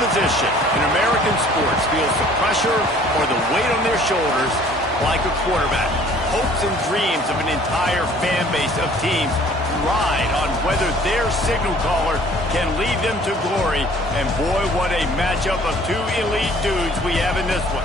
position in American sports feels the pressure or the weight on their shoulders like a quarterback. Hopes and dreams of an entire fan base of teams ride on whether their signal caller can lead them to glory. And boy, what a matchup of two elite dudes we have in this one.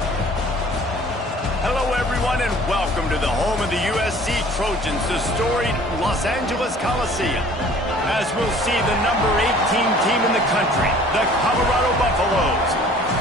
Hello, everyone, and welcome to the home of the USC Trojans, the storied Los Angeles Coliseum. As we'll see the number 18 team in the country, the Colorado Buffaloes,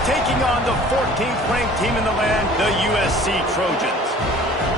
taking on the 14th ranked team in the land, the USC Trojans.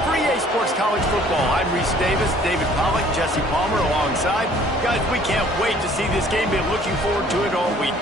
For EA Sports College Football, I'm Reese Davis, David Pollack, Jesse Palmer alongside. Guys, we can't wait to see this game. Been looking forward to it all week.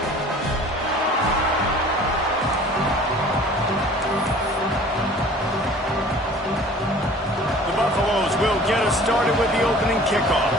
The Buffaloes will get us started with the opening kickoff.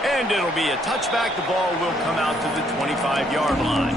And it'll be a touchback. The ball will come out to the 25-yard line.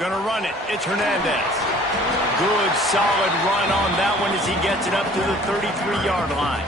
Gonna run it. It's Hernandez. Good, solid run on that one as he gets it up to the 33-yard line.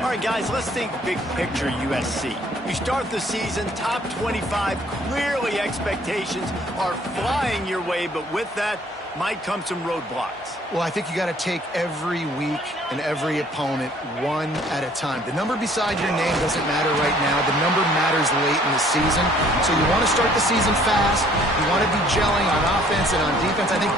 All right, guys, let's think big picture USC. You start the season top 25. Clearly, expectations are flying your way, but with that might come some roadblocks. Well, I think you got to take every week and every opponent one at a time. The number beside your name doesn't matter right now. The number matters late in the season. So you want to start the season fast. You want to be gelling on offense and on defense. I think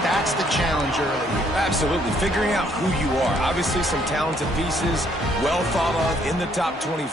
that's the challenge early. Absolutely. Figuring out who you are. Obviously, some talented pieces, well thought of in the top 25,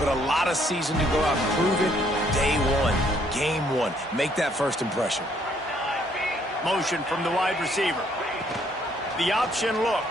but a lot of season to go out and prove it. Day one, game one. Make that first impression. Motion from the wide receiver. The option look.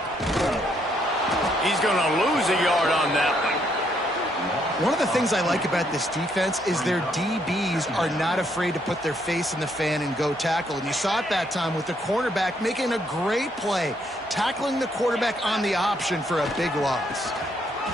He's going to lose a yard on that one. One of the things I like about this defense is their DBs are not afraid to put their face in the fan and go tackle. And you saw it that time with the cornerback making a great play, tackling the quarterback on the option for a big loss.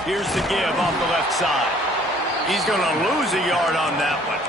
Here's the give off the left side. He's going to lose a yard on that one.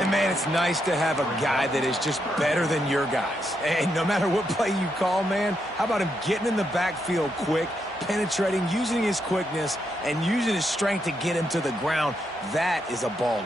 And, man, it's nice to have a guy that is just better than your guys. And no matter what play you call, man, how about him getting in the backfield quick, penetrating, using his quickness, and using his strength to get him to the ground? That is a baller.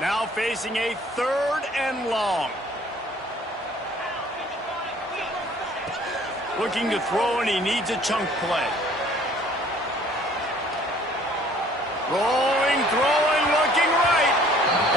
Now facing a 3rd and long. Looking to throw, and he needs a chunk play. Rolling, throwing, looking right.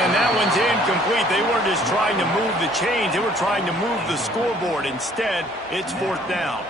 And that one's incomplete. They weren't just trying to move the chains. They were trying to move the scoreboard. Instead, it's 4th down.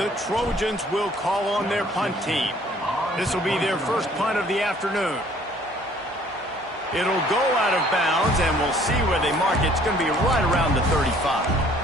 The Trojans will call on their punt team. This will be their first punt of the afternoon. It'll go out of bounds, and we'll see where they mark it. It's going to be right around the 35.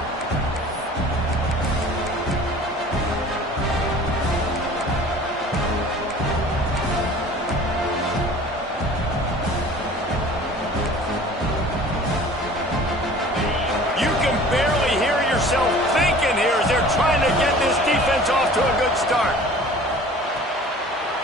Thinking here as they're trying to get this defense off to a good start.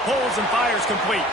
Pulls and fires complete.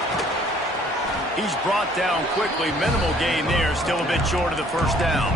He's brought down quickly. Minimal gain there. Still a bit short of the first down.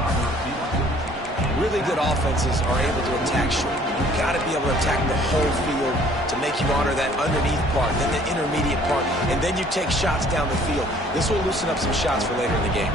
Really good offenses are able to attack short. You've got to be able to attack the whole field to make you honor that underneath part, then the intermediate part, and then you take shots down the field. This will loosen up some shots for later in the game.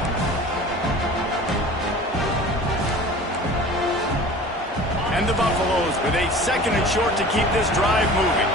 And the Buffaloes with a 2nd and short to keep this drive moving.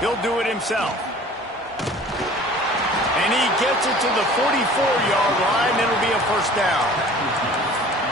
He'll do it himself. And he gets it to the 44-yard line. It'll be a 1st down.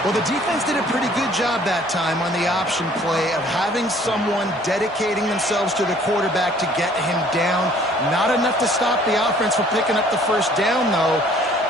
Well, the defense did a pretty good job that time on the option play of having someone dedicating themselves to the quarterback to get him down. Not enough to stop the offense from picking up the first down, though.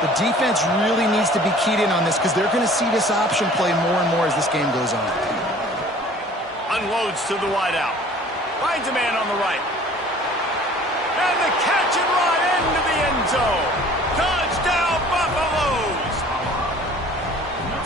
The defense really needs to be keyed in on this because they're going to see this option play more and more as this game goes on. Unloads to the wideout. Finds a man on the right. And the catch and run into the end zone. Touchdown, Buffaloes!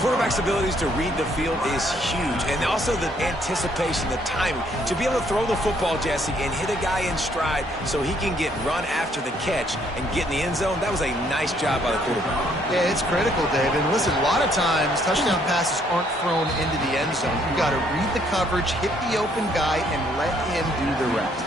Quarterback's abilities to read the field is huge, and also the anticipation, the timing. To be able to throw the football, Jesse, and hit a guy in stride so he can get run after the catch and get in the end zone, that was a nice job by the quarterback. Yeah, it's critical, David. And listen, a lot of times touchdown passes aren't thrown into the end zone. You got to read the coverage, hit the open guy, and let him do the rest.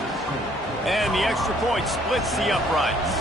And the extra point splits the uprights.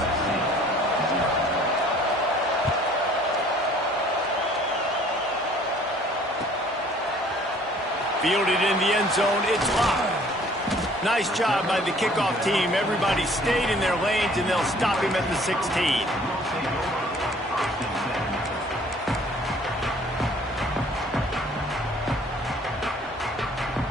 Fielded in the end zone, it's locked. Nice job by the kickoff team. Everybody stayed in their lanes, and they'll stop him at the 16.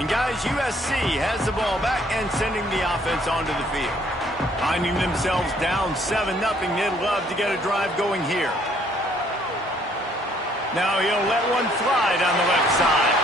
And guys, USC has the ball back and sending the offense onto the field. Finding themselves down 7-0, they'd love to get a drive going here. Now he'll let one fly down the left side.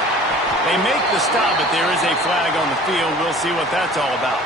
They make the stop, but there is a flag on the field. We'll see what that's all about.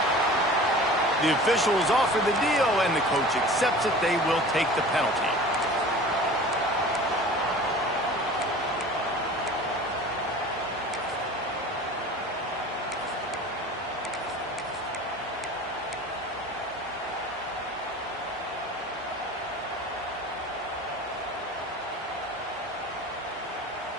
The officials offer the deal, and the coach accepts it. They will take the penalty.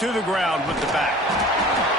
To the ground with the back.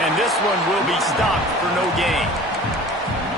And this one will be stopped for no gain.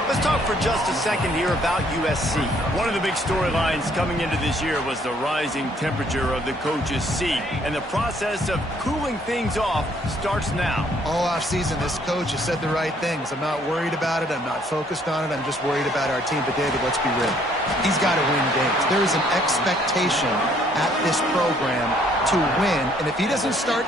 Let's talk for just a second here about USC. One of the big storylines coming into this year was the rising temperature of the coach's seat. And the process of cooling things off starts now. All offseason, this coach has said the right things. I'm not worried about it. I'm not focused on it. I'm just worried about our team. But, David, let's be real. He's got to win games. There is an expectation at this program to win. And if he doesn't start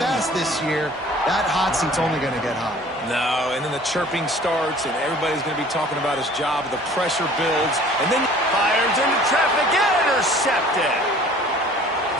fast this year, that hot seat's only going to get hot. No, and then the chirping starts, and everybody's going to be talking about his job. The pressure builds, and then fires into traffic, intercepted.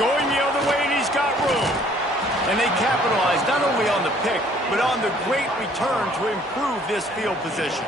Going the other way, and he's got room. And they capitalize not only on the pick, but on the great return to improve this field position.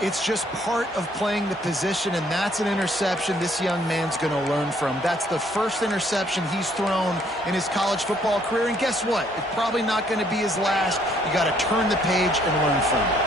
It's just part of playing the position, and that's an interception this young man's going to learn from. That's the first interception he's thrown in his college football career, and guess what? It's probably not going to be his last. You got to turn the page and learn from it.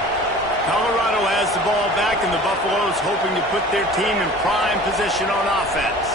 Colorado has the ball back, and the Buffaloes hoping to put their team in prime position on offense.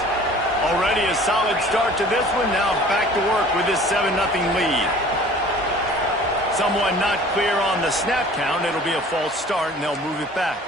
Already a solid start to this one. Now back to work with this 7-0 lead. Someone not clear on the snap count. It'll be a false start, and they'll move it back.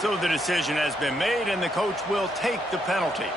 So the decision has been made, and the coach will take the penalty.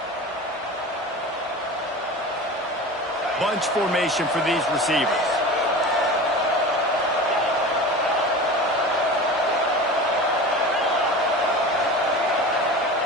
Bunch formation for these receivers.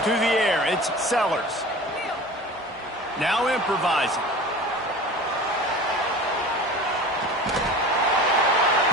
To the air, it's Sellers. Now improvising.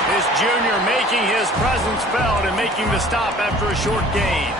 This junior making his presence felt and making the stop after a short gain.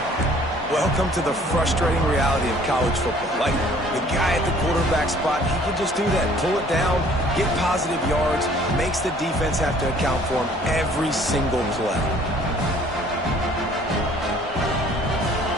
welcome to the frustrating reality of college football. Like, the guy at the quarterback spot, he can just do that. Pull it down, get positive yards, makes the defense have to account for him every single play.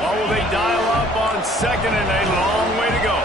Oh, will they dial up on second and a long way to go.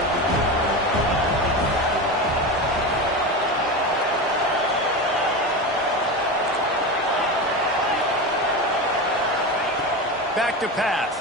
Back to pass.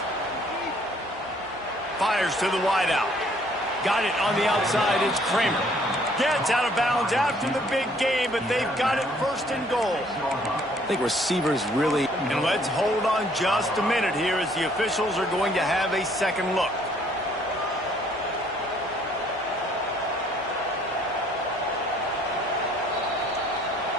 Fires to the wideout. Got it on the outside. It's Kramer. Gets out of bounds after the big game, but they've got it first and goal. I think receivers really... And let's hold on just a minute here as the officials are going to have a second look.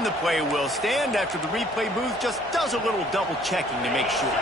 And the play will stand after the replay booth just does a little double checking to make sure.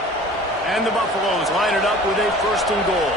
And the Buffaloes line it up with a 1st and goal.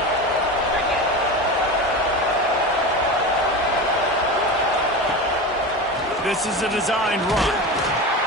This is a designed run.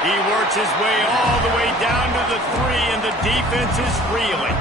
He works his way all the way down to the 3, and the defense is reeling.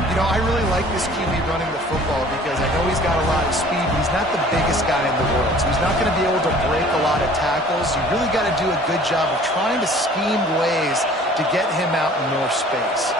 You know, I really like this QB running the football because I know he's got a lot of speed, but he's not the biggest guy in the world. So he's not going to be able to break a lot of tackles. You really got to do a good job of trying to scheme ways to get him out in more space.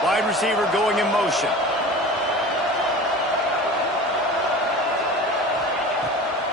Wide receiver going in motion.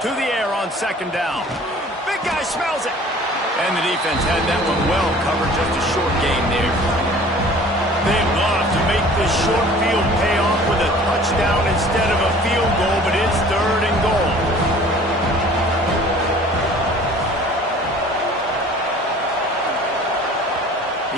To the air on 2nd down. Big guy smells it. And the defense had that one well covered, just a short game there. They'd love to make this short field pay off with a touchdown instead of a field goal, but it's 3rd and goal.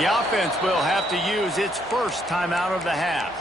The offense will have to use its first timeout of the half.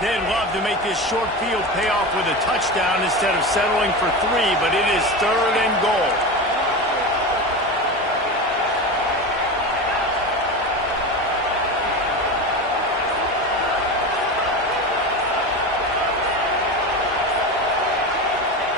They'd love to make this short field pay off with a touchdown instead of settling for 3, but it is 3rd and goal.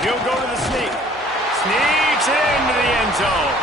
He'll go to the sneak. Sneaks into the end zone.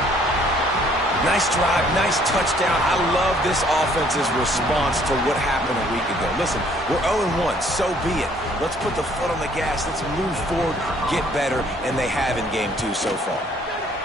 Nice drive, nice touchdown. I love this offense's response to what happened a week ago. Listen, we're 0-1, so be it. Let's put the foot on the gas. Let's move forward, get better, and they have in game 2 so far.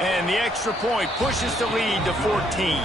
And the extra point pushes the lead to 14.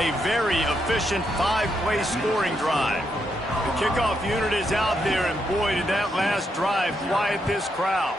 A very efficient 5-play scoring drive. The kickoff unit is out there, and boy, did that last drive quiet this crowd.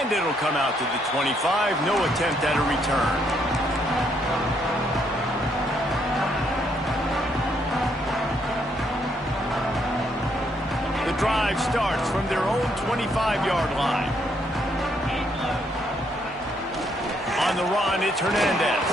And it'll come out to the 25. No attempt at a return. The drive starts from their own 25-yard line. On the run, it's Hernandez.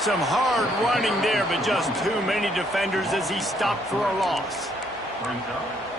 Some hard running there, but just too many defenders as he stopped for a loss.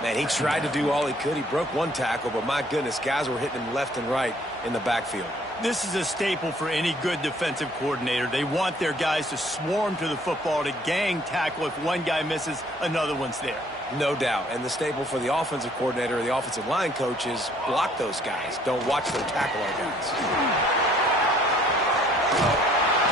Man, he tried to do all he could. He broke one tackle, but my goodness, guys were hitting him left and right in the backfield. This is a staple for any good defensive coordinator. They want their guys to swarm to the football, to gang tackle. If one guy misses, another one's there. No doubt. And the staple for the offensive coordinator or the offensive line coach is block those guys. Don't watch them tackle our guys.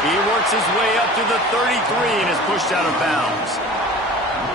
He works his way up to the 33 and is pushed out of bounds.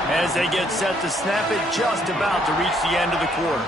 As they get set to snap it, just about to reach the end of the quarter.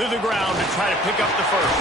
To the ground to try to pick up the first.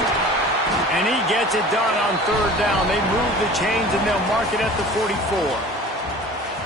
And he gets it done on 3rd down. They move the chains and they'll mark it at the 44.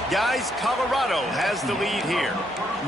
Guys, Colorado has the lead here.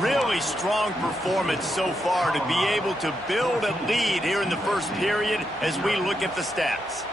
Really strong performance so far to be able to build a lead here in the first period as we look at the stats.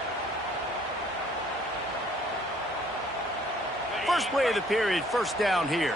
First play of the period, 1st down here.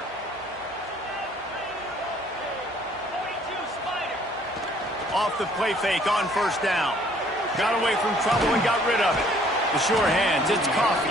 Off the play fake on 1st down. Got away from trouble and got rid of it. The sure hands, it's Coffee.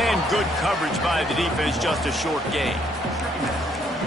And good coverage by the defense, just a short gain.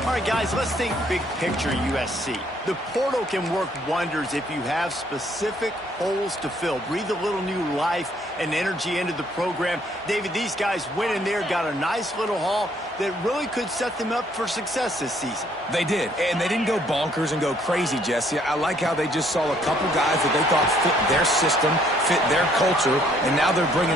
All right, guys, let's think big picture USC. The portal can work wonders if you have specific holes to fill. Breathe a little new life and energy into the program. David, these guys went in there, got a nice little haul that really could set them up for success this season. They did, and they didn't go bonkers and go crazy, Jesse. I like how they just saw a couple guys that they thought fit their system, fit their culture, and now they're bringing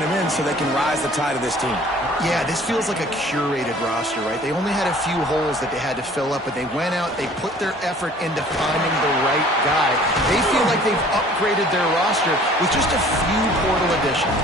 them in so they can rise the tide of this team. Yeah, this feels like a curated roster, right? They only had a few holes that they had to fill up, but they went out, they put their effort into finding the right guy. They feel like they've upgraded their roster with just a few portal additions.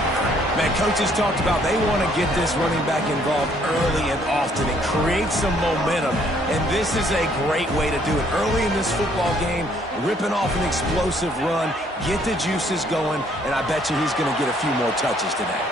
Man, coaches talked about they want to get this running back involved early and often and create some momentum, and this is a great way to do it. Early in this football game, ripping off an explosive run, get the juices going, and I bet you he's going to get a few more touches today.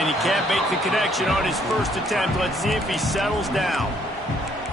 And he can't make the connection on his first attempt. Let's see if he settles down.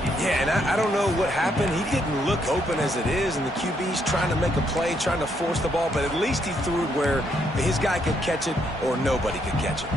Yeah, and I don't know what happened. He didn't look open as it is, and the QB's trying to make a play, trying to force the ball, but at least he threw it where his guy could catch it or nobody could catch it.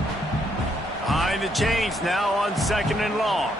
Behind the chains now on 2nd and long.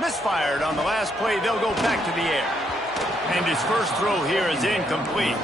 Misfired on the last play. They'll go back to the air. And his first throw here is incomplete.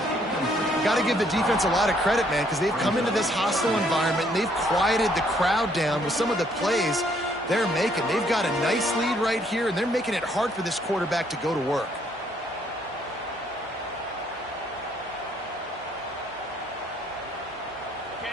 Got to give the defense a lot of credit, man, because they've come into this hostile environment and they've quieted the crowd down with some of the plays they're making. They've got a nice lead right here, and they're making it hard for this quarterback to go to work.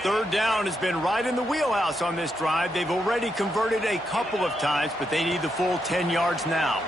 Third down has been right in the wheelhouse on this drive. They've already converted a couple of times, but they need the full 10 yards now.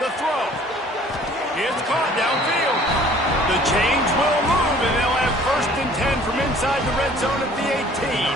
The throw. It's caught downfield. The change will move, and they'll have 1st and 10 from inside the red zone at the 18.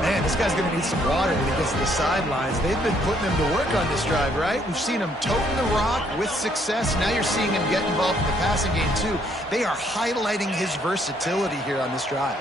Man, this guy's going to need some water when he gets to the sidelines. They've been putting him to work on this drive, right? We've seen him toting the rock with success. Now you're seeing him get involved in the passing game, too. They are highlighting his versatility here on this drive.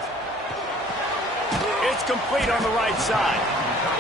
It's complete on the right side.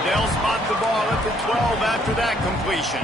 They'll spot the ball at the 12 after that completion.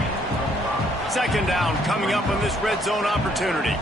2nd down coming up on this red zone opportunity.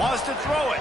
Wants to throw it.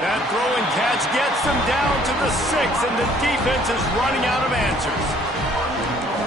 That throw and catch gets them down to the 6, and the defense is running out of answers.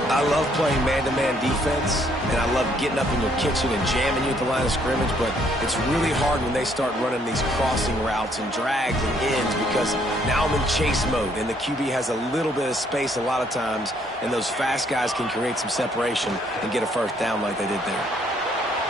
I love playing man-to-man defense, and I love getting up in your kitchen and jamming you at the line of scrimmage, but it's really hard when they start running these crossing routes and drags and ends because now I'm in chase mode, and the QB has a little bit of space a lot of times, and those fast guys can create some separation and get a 1st down like they did there.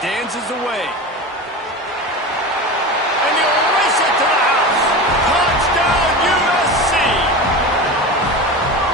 Dances away. And he'll race it to the house. Touchdown, USC!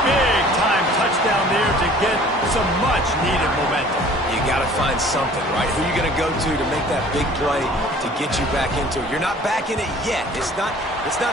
Big-time touchdown there to get some much-needed momentum. You got to find something, right? Who are you going to go to make that big play to get you back into it? You're not back in it yet. It's not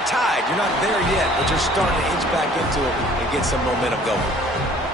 tied. You're not there yet, but you're starting to inch back into it and get some momentum going.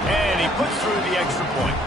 And he puts through the extra point.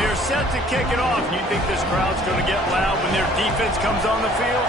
They're set to kick it off. You think this crowd's going to get loud when their defense comes on the field?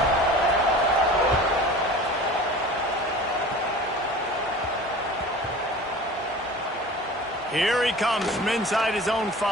Here he comes from inside his own 5.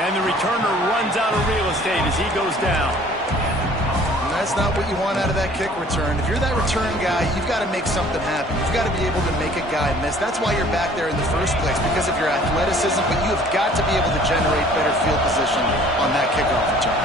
And the returner runs out of real estate as he goes down. And that's not what you want out of that kick return. If you're that return guy, you've got to make something happen. You've got to be able to make a guy miss. That's why you're back there in the first place, because of your athleticism, but you have got to be able to generate better field position on that kickoff return.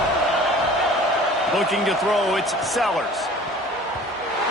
Looking to throw, it's Sellers.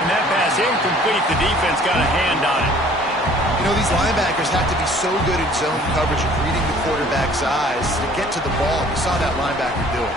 And that pass incomplete. The defense got a hand on it. You know, these linebackers have to be so good at zone coverage of reading the quarterback's eyes to get to the ball. You saw that linebacker do it.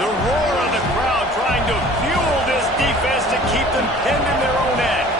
The roar of the crowd trying to fuel this defense to keep them pinned in their own end.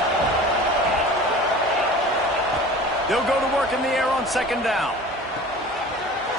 They'll go to work in the air on 2nd down.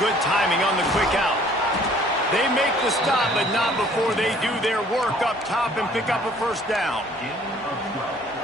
Good timing on the quick out. They make the stop, but not before they do their work up top and pick up a 1st down.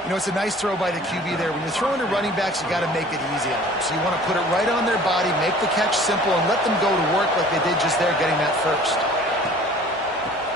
You know, it's a nice throw by the QB there. When you're throwing to running backs, you got to make it easy on them. So you want to put it right on their body, make the catch simple, and let them go to work like they did just there, getting that 1st.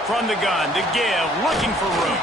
From the gun, the give, looking for room.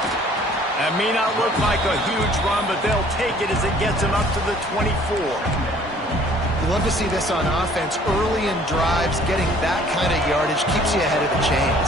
That may not look like a huge run, but they'll take it as it gets them up to the 24. You love to see this on offense. Early in drives, getting that kind of yardage keeps you ahead of the chains.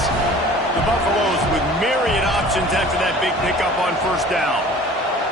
The Buffaloes with myriad options after that big pickup on 1st down.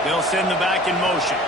They'll send the back in motion.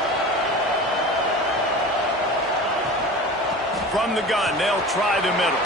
From the gun, they'll try the middle.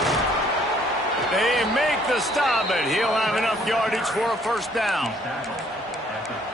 They make the stop, but he'll have enough yardage for a 1st down.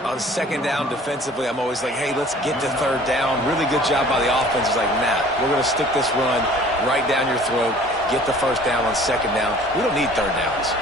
On 2nd down defensively, I'm always like, hey, let's get to 3rd down. Really good job by the offense. It's like, nah, we're going to stick this run right down your throat, get the 1st down on 2nd down. We don't need 3rd downs.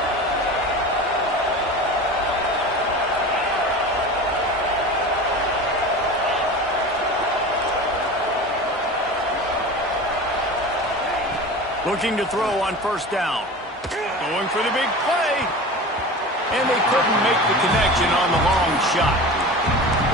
Looking to throw on 1st down. Going for the big play. And they couldn't make the connection on the long shot.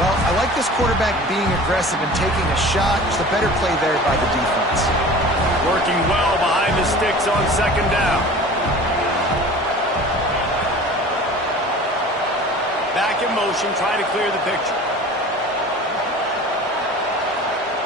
Well, I like this quarterback being aggressive and taking a shot. Just a better play there by the defense. Working well behind the sticks on second down. Back in motion, trying to clear the picture.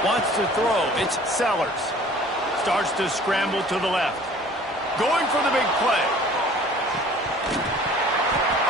Wants to throw. It's Sellers. Starts to scramble to the left. Going for the big play.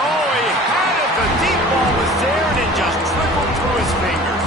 Oh, he had it. The deep ball was there, and it just trickled through his fingers.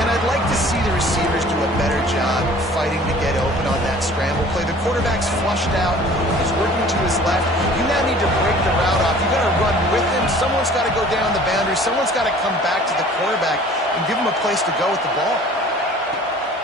And I'd like to see the receivers do a better job fighting to get open on that scramble play. The quarterback's flushed out. He's working to his left. You now need to break the route off. You got to run with him. Someone's got to go down the boundary. Someone's got to come back to the quarterback and give him a place to go with the ball.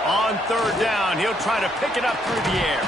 On third down, he'll try to pick it up through the air.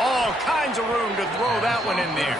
All kinds of room to throw that one in there.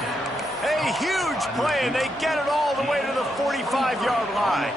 A huge play, and they get it all the way to the 45-yard line.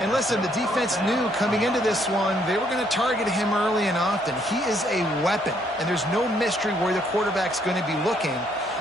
And listen, the defense knew coming into this one, they were going to target him early and often. He is a weapon, and there's no mystery where the quarterback's going to be looking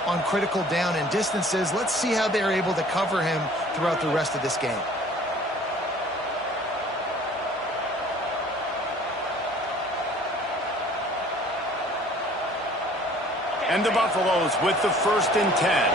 on critical down and distances. Let's see how they're able to cover him throughout the rest of this game. And the Buffaloes with the 1st and 10.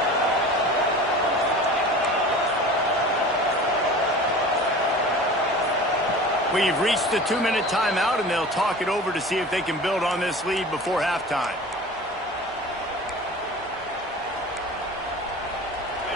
We've reached the 2-minute timeout, and they'll talk it over to see if they can build on this lead before halftime.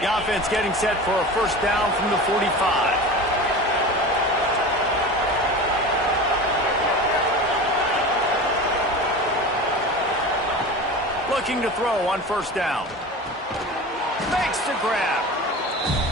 The offense getting set for a first down from the 45. Looking to throw on first down. Makes the grab.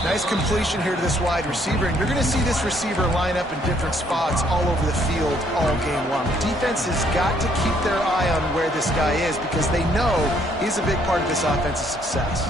Nice completion here to this wide receiver, and you're going to see this receiver line up in different spots all over the field all game long. Defense has got to keep their eye on where this guy is because they know he's a big part of this offense's success.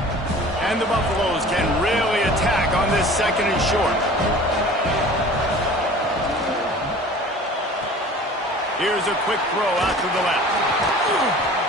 And the Buffaloes can really attack on this 2nd and short. Here's a quick throw out to the left.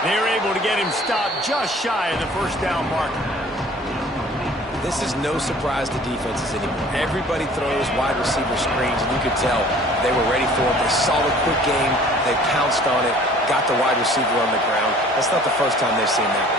They're able to get him stopped just shy of the first down marker. This is no surprise to defenses anymore. Everybody throws wide receiver screens, and you could tell they were ready for it. They saw the quick game. They pounced on it, got the wide receiver on the ground. That's not the first time they've seen that.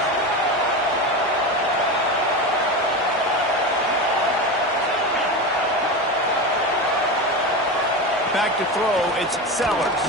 Back to throw, it's Sellers.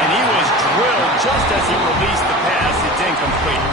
And he was drilled just as he released the pass. It's incomplete.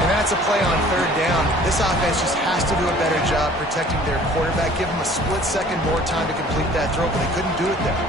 And that's a play on third down. This offense just has to do a better job protecting their quarterback. Give him a split second more time to complete that throw, but they couldn't do it there.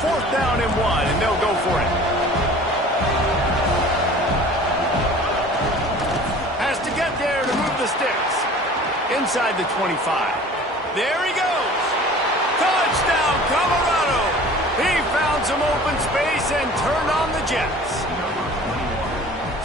Fourth down and 1, and they'll go for it. Has to get there to move the sticks. Inside the 25. There he goes. Touchdown, Colorado. He found some open space and turned on the Jets.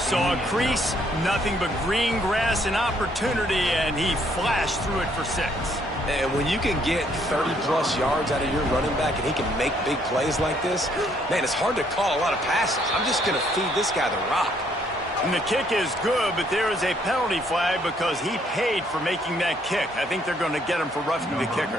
Saw a crease, nothing but green grass and opportunity, and he flashed through it for 6. And when you can get 30-plus yards out of your running back and he can make big plays like this, man, it's hard to call a lot of passes. I'm just going to feed this guy the rock. And the kick is good, but there is a penalty flag because he paid for making that kick. I think they're going to get him for roughing the kicker.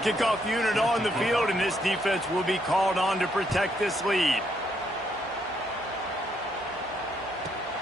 Kickoff unit on the field, and this defense will be called on to protect this lead.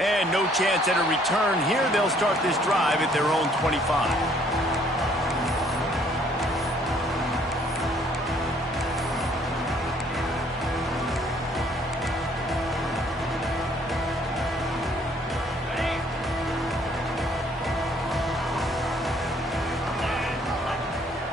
And no chance at a return here. They'll start this drive at their own 25.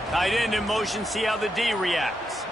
Tight end in motion, see how the D reacts.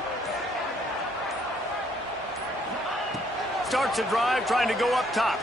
Starts a drive, trying to go up top.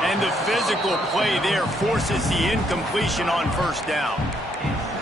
And the physical play there forces the incompletion on first down.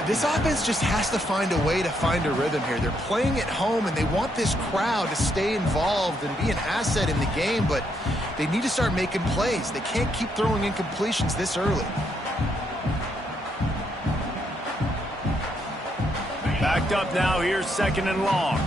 This offense just has to find a way to find a rhythm here. They're playing at home, and they want this crowd to stay involved and be an asset in the game, but they need to start making plays. They can't keep throwing incompletions this early. Backed up now, here's 2nd and long.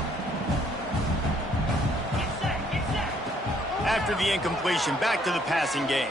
After the incompletion, back to the passing game.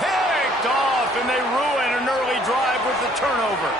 Picked off, and they rule force the turnover.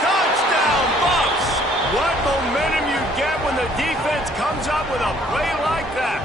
Touchdown, Bucks! What momentum you get when the defense comes up with a play like that.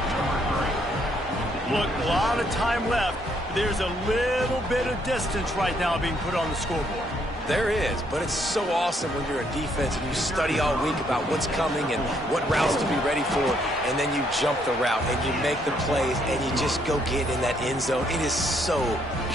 Look, a lot of time left. There's a little bit of distance right now being put on the scoreboard. There is, but it's so awesome when you're a defense and you study all week about what's coming and what routes to be ready for, and then you jump the route and you make the plays and you just go get in that end zone. It is so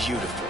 beautiful.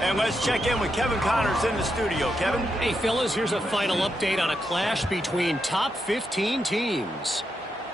And let's check in with Kevin Connors in the studio. Kevin? Hey, fellas, here's a final update on a clash between top 15 teams.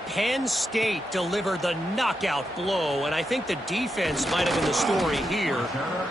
Penn State delivered the knockout blow, and I think the defense might have been the story here.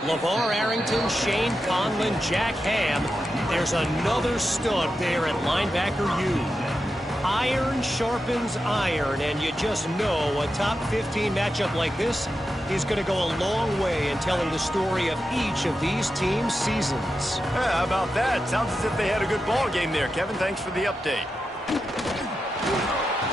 LeVar Arrington, Shane Conlon, Jack Ham. There's another stud there at linebacker U. Iron sharpens iron, and you just know a top 15 matchup like this is going to go a long way in telling the story of each of these teams' seasons. Yeah, how about that? Sounds as if they had a good ball game there, Kevin. Thanks for the update.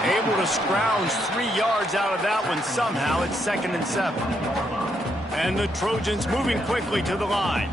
Able to scrounge 3 yards out of that one somehow. It's 2nd and 7. And the Trojans moving quickly to the line.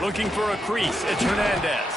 Looking for a crease. It's Hernandez.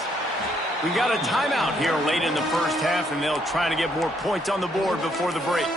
We got a timeout here late in the first half, and they'll try to get more points on the board before the break.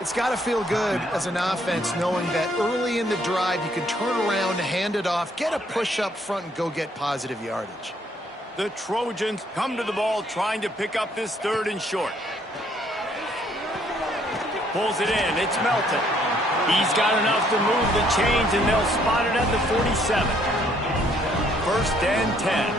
It's got to feel good as an offense knowing that early in the drive you can turn around, hand it off, get a push up front, and go get positive yardage. The Trojans come to the ball trying to pick up this 3rd and short. Pulls it in. It's Melton. He's got enough to move the chains, and they'll spot it at the 47. 1st and 10.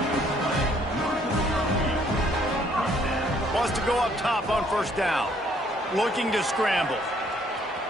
Wants to go up top on 1st down. Looking to scramble.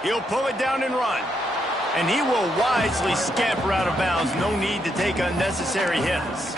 He'll pull it down and run. And he will wisely scamper out of bounds. No need to take unnecessary hits.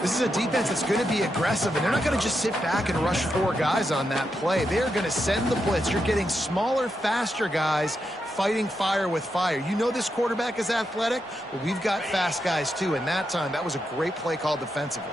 This is a defense that's going to be aggressive, and they're not going to just sit back and rush 4 guys on that play. They're going to send the blitz. You're getting smaller, faster guys fighting fire with fire. You know this quarterback is athletic? Well, we've got fast guys, too, and that time, that was a great play call defensively.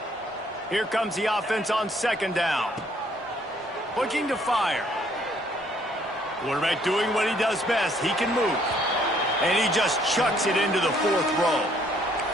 Here comes the offense on 2nd down. Looking to fire. Quarterback doing what he does best. He can move. And he just chucks it into the 4th row.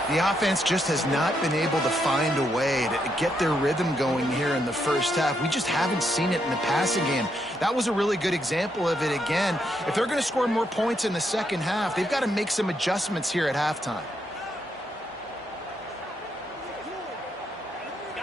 The offense just has not been able to find a way to get their rhythm going here in the first half. We just haven't seen it in the passing game. That was a really good example of it again. If they're going to score more points in the second half, they've got to make some adjustments here at halftime.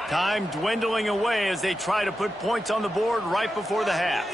Time dwindling away as they try to put points on the board right before the half.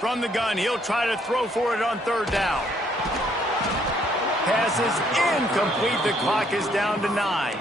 From the gun, he'll try to throw for it on 3rd down. Pass is incomplete. The clock is down to 9.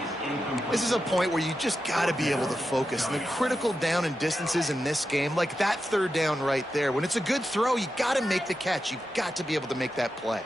This is a point where you just got to be able to focus. And the critical down and distances in this game, like that 3rd down right there, when it's a good throw, you got to make the catch. You've got to be able to make that play.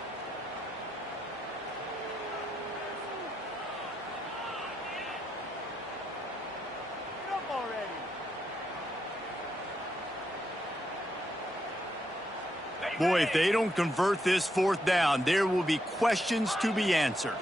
Boy, if they don't convert this 4th down, there will be questions to be answered.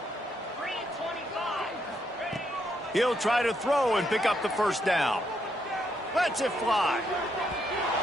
He'll try to throw and pick up the 1st down. Lets it fly.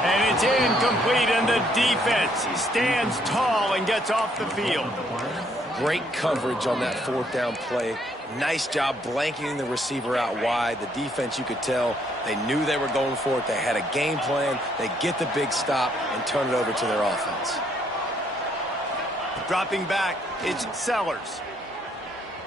And it's incomplete, and the defense stands tall and gets off the field. Great coverage on that 4th down play. Nice job blanketing the receiver out wide. The defense, you could tell, they knew they were going for it. They had a game plan. They get the big stop and turn it over to their offense. Dropping back, it's Sellers.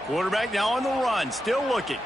Quarterback now on the run, still looking.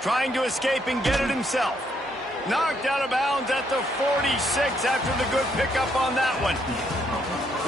Trying to escape and get it himself. Knocked out of bounds at the 46 after the good pickup on that one.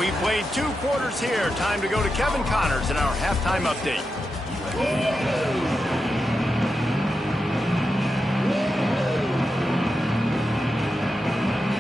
We played 2 quarters here. Time to go to Kevin Connors in our halftime update.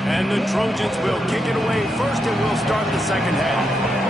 And the Trojans will kick it away first, and we'll start the second half.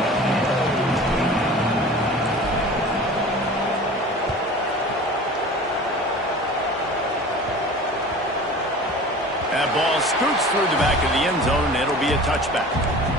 That ball scoots through the back of the end zone, and it'll be a touchback.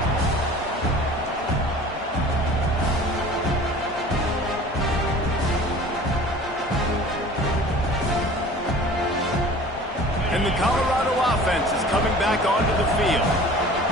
And the Colorado offense is coming back onto the field.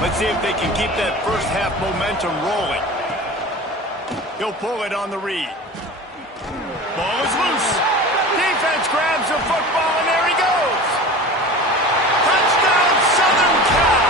Let's see if they can keep that first half momentum rolling. He'll pull it on the read. Ball is loose. Defense grabs the football, and there he goes. Touchdown, Southern Cal.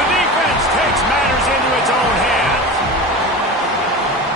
The defense takes matters into its own hands.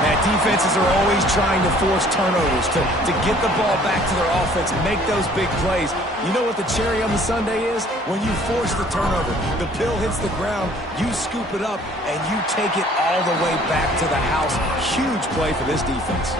Man, defenses are always trying to force turnovers to get the ball back to their offense, make those big plays. You know what the cherry on the sundae is? When you force the turnover, the pill hits the ground, you scoop it up, and you take it all the way back to the house. Huge play for this defense.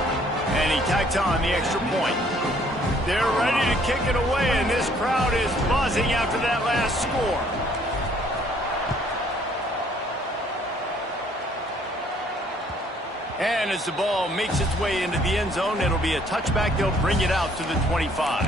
And he tacks on the extra point. They're ready to kick it away, and this crowd is buzzing after that last score. And as the ball makes its way into the end zone, it'll be a touchback. They'll bring it out to the 25.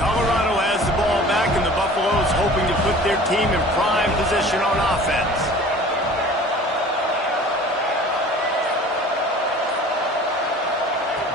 Colorado has the ball back, and the Buffaloes hoping to put their team in prime position on offense.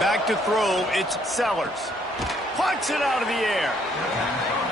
Back to throw, it's Sellers. Plucks it out of the air.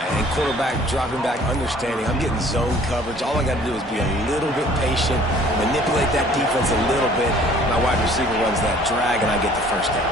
And quarterback dropping back, understanding I'm getting zone coverage. All I got to do is be a little bit patient, manipulate that defense a little bit. My wide receiver runs that drag, and I get the first down.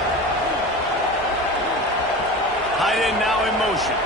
Tight end now in motion.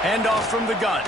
Handoff from the gun.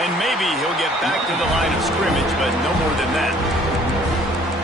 And maybe he'll get back to the line of scrimmage, but no more than that.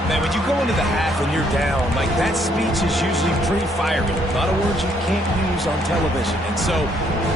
Man, when you go into the half and you're down, like that speech is usually pretty fiery. A lot of words you can't use on television. And so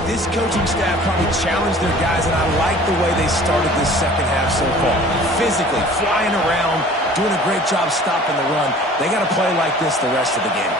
this coaching staff probably challenged their guys, and I like the way they started this second half so far. Physically, flying around, doing a great job stopping the run. They got to play like this the rest of the game.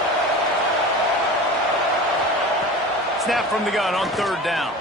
Snap from the gun on third down.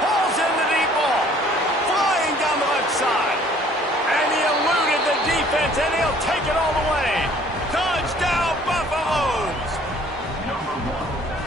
Pulls in the deep ball. Flying down the left side. And he eluded the defense, and he'll take it all the way. Touchdown, Buffaloes!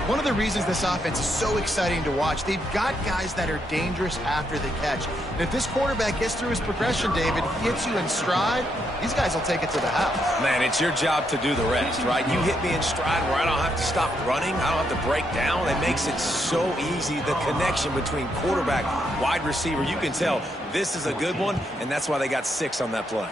One of the reasons this offense is so exciting to watch, they've got guys that are dangerous after the catch. And if this quarterback gets through his progression, David, gets you in stride, these guys will take it to the house. Man, it's your job to do the rest, right? You hit me in stride where I don't have to stop running. I don't have to break down. It makes it so easy. The connection between quarterback, wide receiver, you can tell this is a good one, and that's why they got 6 on that play.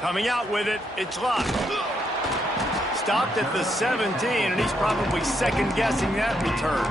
Coming out with it, it's Lott. Stopped at the 17, and he's probably second-guessing that return.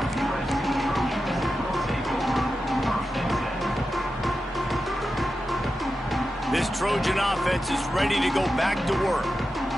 This Trojan offense is ready to go back to work.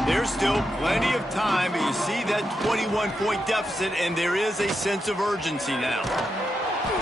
There's still plenty of time, but you see that 21-point deficit, and there is a sense of urgency now.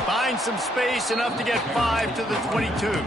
Find some space, enough to get 5 to the 22.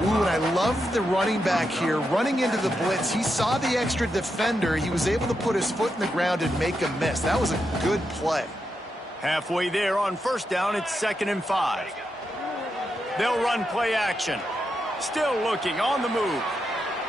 Ooh, and I love the running back here. Running into the blitz, he saw the extra defender. He was able to put his foot in the ground and make a miss. That was a good play. Halfway there on first down, it's 2nd and 5. They'll run play action. Still looking, on the move.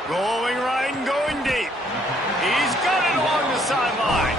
Rolling right and going deep. He's got it along the sideline.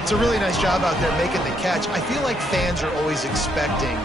It's a really nice job out there making the catch. I feel like fans are always expecting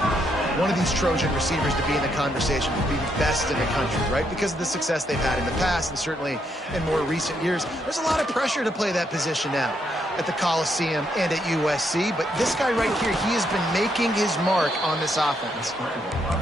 one of these Trojan receivers to be in the conversation to be best in the country, right? Because of the success they've had in the past and certainly in more recent years. There's a lot of pressure to play that position now at the Coliseum and at USC, but this guy right here, he has been making his mark on this offense.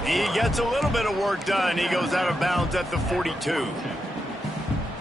He gets a little bit of work done. He goes out of bounds at the 42.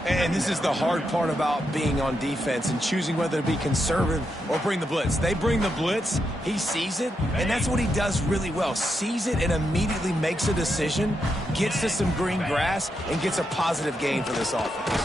And this is the hard part about being on defense and choosing whether to be conservative or bring the blitz. They bring the blitz, he sees it, and that's what he does really well. Sees it and immediately makes a decision, gets to some green grass, and gets a positive gain for this offense.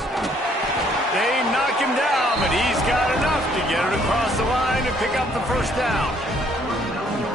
They knock him down, but he's got enough to get it across the line and pick up the first down.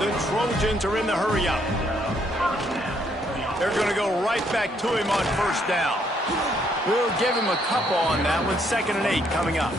The Trojans are in the hurry-up. They're going to go right back to him on first down. We'll give him a couple on that one. 2nd and 8 coming up.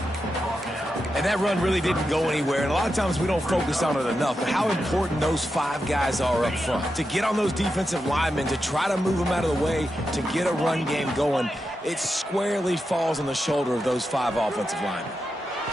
And that run really didn't go anywhere, and a lot of times we don't focus on it enough, but how important those 5 guys are up front. To get on those defensive linemen, to try to move them out of the way, to get a run game going, it squarely falls on the shoulder of those 5 offensive linemen.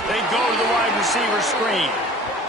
They go to the wide receiver screen.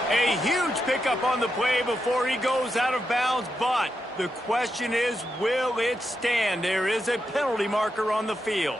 A huge pickup on the play before he goes out of bounds, but the question is, will it stand? There is a penalty marker on the field.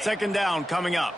Second down coming up.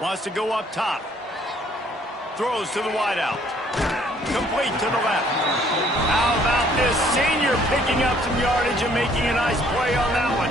Wants to go up top. Throws to the wideout. Complete to the left. How about this senior picking up some yardage and making a nice play on that one.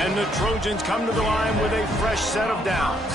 And the Trojans come to the line with a fresh set of downs.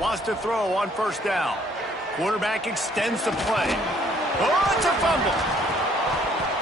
Wants to throw on first down. Quarterback extends the play. Oh, it's a fumble.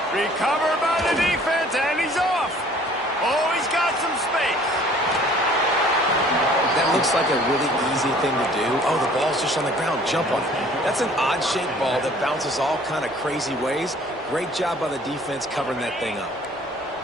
Recovered by the defense, and he's off. Oh, he's got some space. That looks like a really easy thing to do. Oh, the ball's just on the ground. Jump on it. That's an odd-shaped ball that bounces all kind of crazy ways. Great job by the defense covering that thing up.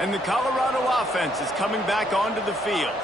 And the Colorado offense is coming back onto the field.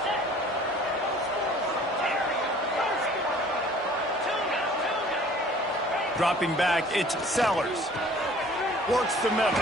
Dropping back, it's Sellers. Works the middle.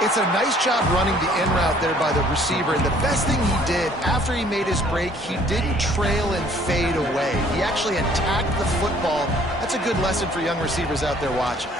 It's a nice job running the in route there by the receiver, and the best thing he did after he made his break, he didn't trail and fade away. He actually attacked the football. That's a good lesson for young receivers out there watching.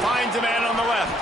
Finds a man on the left.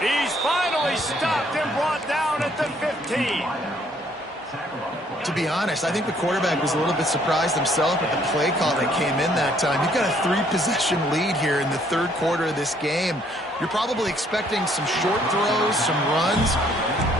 He's finally stopped and brought down at the 15. To be honest, I think the quarterback was a little bit surprised himself at the play call that came in that time. You've got a 3-possession lead here in the third quarter of this game. You're probably expecting some short throws, some runs.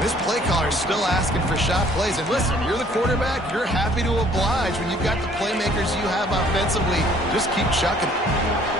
This play caller is still asking for shot plays. And listen, you're the quarterback. You're happy to oblige when you've got the playmakers you have offensively. Just keep chucking it.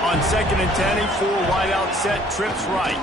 On second and 10, a full wideout set, trips right.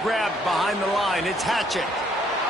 Grabbed behind the line. It's Hatchett.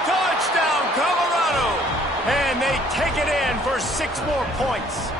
Touchdown, Colorado! And they take it in for 6 more points.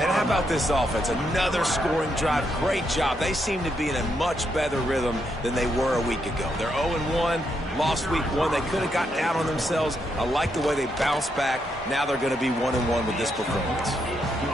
And how about this offense? Another scoring drive. Great job. They seem to be in a much better rhythm than they were a week ago. They're 0-1, lost week 1. They could have gotten out on themselves. I like the way they bounced back. Now they're going to be 1-1 with this performance.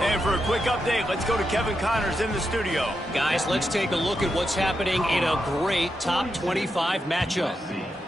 And for a quick update, let's go to Kevin Connors in the studio. Guys, let's take a look at what's happening in a great top 25 matchup.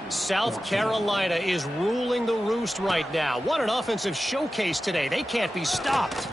South Carolina is ruling the roost right now. What an offensive showcase today. They can't be stopped.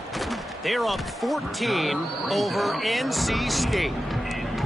They're up 14 over NC State.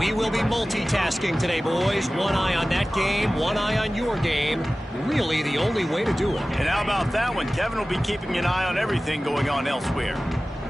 We will be multitasking today, boys. One eye on that game, one eye on your game. Really the only way to do it. And how about that one? Kevin will be keeping an eye on everything going on elsewhere.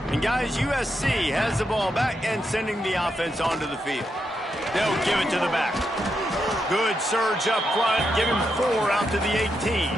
And guys, USC has the ball back and sending the offense onto the field. They'll give it to the back. Good surge up front. Give him 4 out to the 18.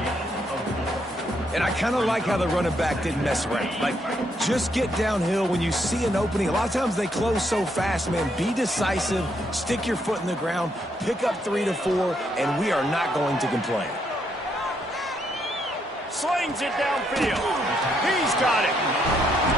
And I kind of like how the running back didn't mess around. Like, just get downhill when you see an opening. A lot of times they close so fast, man. Be decisive. Stick your foot in the ground. Pick up 3 to 4, and we are not going to complain. Slings it downfield. He's got it.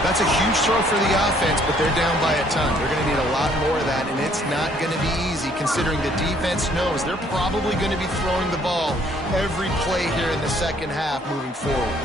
That's a huge throw for the offense, but they're down by a ton. They're going to need a lot more of that, and it's not going to be easy considering the defense knows they're probably going to be throwing the ball every play here in the second half moving forward.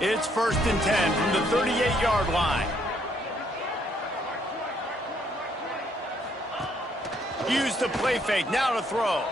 It's 1st and 10 from the 38-yard line. Use the play fake. Now to throw.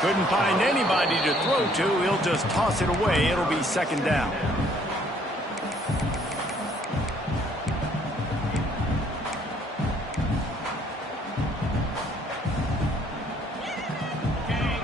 Couldn't find anybody to throw to. He'll just toss it away. It'll be 2nd down.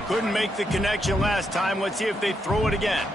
Couldn't make the connection last time. Let's see if they throw it again.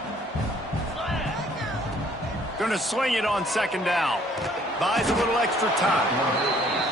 Going to swing it on 2nd down. Buys a little extra time.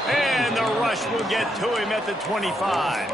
And the rush will get to him at the 25.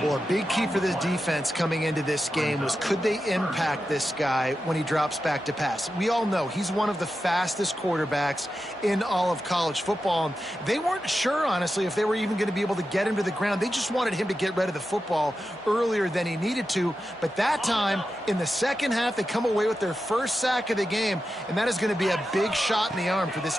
Well, a big key for this defense coming into this game was could they impact this guy when he drops back to pass. We all know he's one of the fastest quarterbacks in all of college football. They weren't sure, honestly, if they were even going to be able to get him to the ground. They just wanted him to get rid of the football earlier than he needed to. But that time, in the second half, they come away with their first sack of the game, and that is going to be a big shot in the arm for this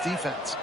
defense.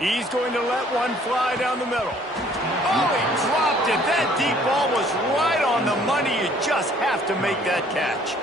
He's going to let one fly down the middle. Oh, he dropped it. That deep ball was right on the money. You just have to make that catch.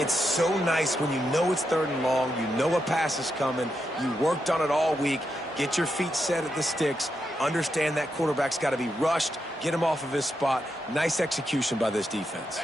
It's so nice when you know it's 3rd and long, you know a pass is coming, you worked on it all week, get your feet set at the sticks, understand that quarterback's got to be rushed, get him off of his spot. Nice execution by this defense.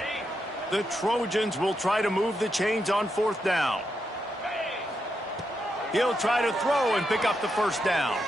The Trojans will try to move the chains on 4th down. He'll try to throw and pick up the first down.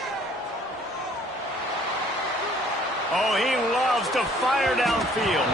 Oh, he loves to fire downfield.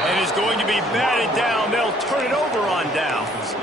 And is going to be batted down. They'll turn it over on downs.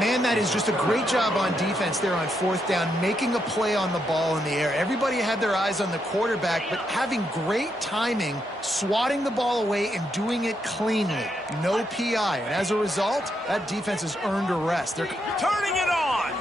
Man, that is just a great job on defense there on 4th down, making a play on the ball in the air. Everybody had their eyes on the quarterback, but having great timing, swatting the ball away, and doing it cleanly. No PI. And as a result, that defense has earned a rest. They're turning it on.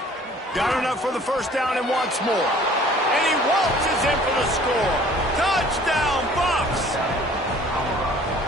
Got enough for the first down and wants more. And he waltzes in for the score. Touchdown, Bucks!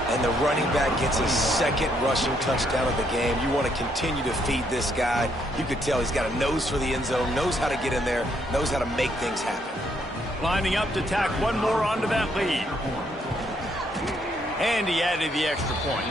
And the running back gets his 2nd rushing touchdown of the game. You want to continue to feed this guy. You could tell he's got a nose for the end zone, knows how to get in there, knows how to make things happen. Lining up to tack one more onto that lead. And he added the extra point.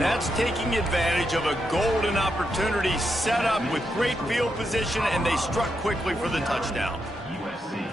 That's taking advantage of a golden opportunity set up with great field position, and they struck quickly for the touchdown. USC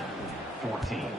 14.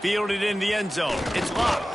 Fielded in the end zone. It's locked.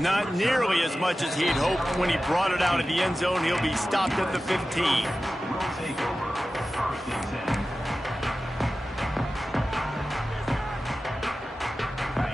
Not nearly as much as he'd hoped when he brought it out of the end zone. He'll be stopped at the 15.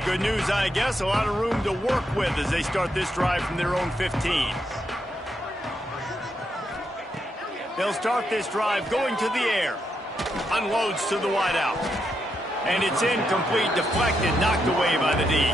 Good news, I guess. A lot of room to work with as they start this drive from their own 15. They'll start this drive going to the air. Unloads to the wideout. And it's incomplete, deflected, knocked away by the D.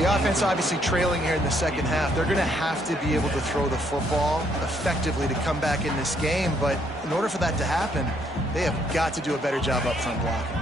The offense obviously trailing here in the second half. They're going to have to be able to throw the football effectively to come back in this game. But in order for that to happen, they have got to do a better job up front blocking.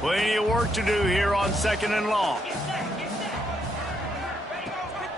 Plenty of work to do here on 2nd and long.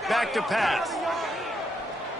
Back to pass.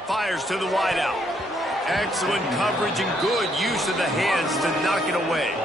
Fires to the wideout. Excellent coverage and good use of the hands to knock it away.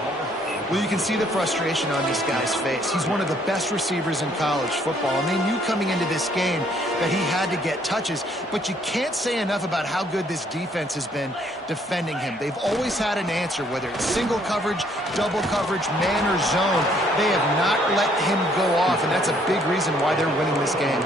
Well, you can see the frustration on this guy's face. He's one of the best receivers in college football, and they knew coming into this game that he had to get touches, but you can't say enough about how good this defense has been defending him. They've always had an answer, whether it's single coverage, double coverage, man or zone. They have not let him go off, and that's a big reason why they're winning this game.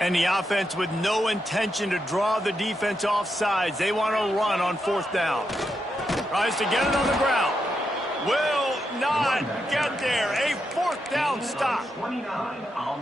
And the offense with no intention to draw the defense off sides. They want to run on 4th down. Tries to get it on the ground. Will not get there. A 4th down stop.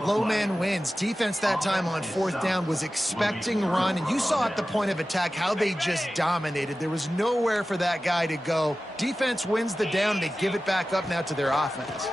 Low man wins. Defense that time on 4th down was expecting run, and you saw at the point of attack how they just dominated. There was nowhere for that guy to go. Defense wins the down. They give it back up now to their offense.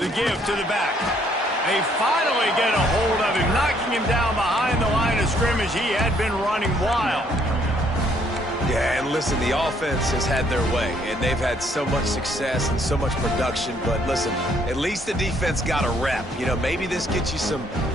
The give to the back. They finally get a hold of him, knocking him down behind the line of scrimmage. He had been running wild. Yeah, and listen, the offense has had their way, and they've had so much success and so much production. But listen, at least the defense got a rep. You know, maybe this gets you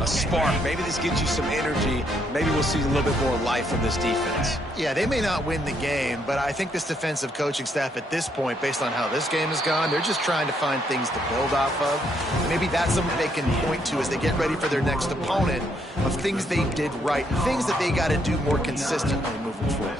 a spark. Maybe this gets you some energy. Maybe we'll see a little bit more life from this defense. Yeah, they may not win the game, but I think this defensive coaching staff at this point, based on how this game has gone, they're just trying to find things to build off of. Maybe that's something they can point to as they get ready for their next opponent of things they did right, things that they got to do more consistently moving forward.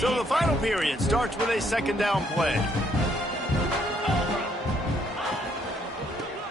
So the final period starts with a 2nd down play.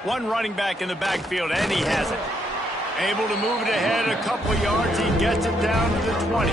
One running back in the backfield, and he has it. Able to move it ahead a couple of yards. He gets it down to the 20.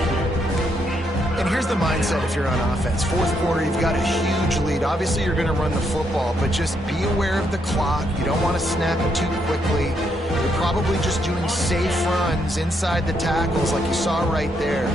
And here's the mindset if you're on offense. 4th quarter, you've got a huge lead. Obviously, you're going to run the football, but just be aware of the clock. You don't want to snap it too quickly. You're probably just doing safe runs inside the tackles like you saw right there.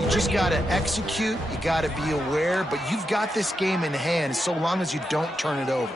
You just got to execute. You got to be aware, but you've got this game in hand so long as you don't turn it over.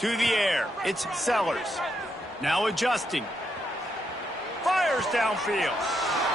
To the air, it's Sellers. Now adjusting. Fires downfield.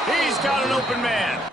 He's got an open man.